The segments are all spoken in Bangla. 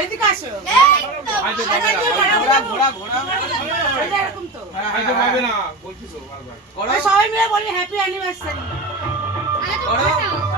এইদিকে আসো। সবাই মিলে বলি হ্যাপি অ্যানিভার্সারি।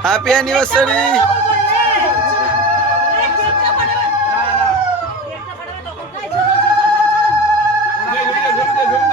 Happy anniversary.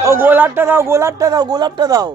ও গোলাপটা দাও, গোলাপটা দাও, গোলাপটা দাও।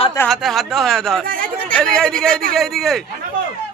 হাতে হাতে হাত দাও, হ্যাঁ দাও। এদিকে এদিকে এদিকে এদিকে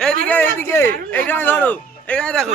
এদিকে এদিকে, এখানে ধরো, এখানে দেখো।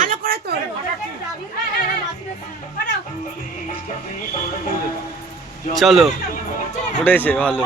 চলো উঠেছে ভালো।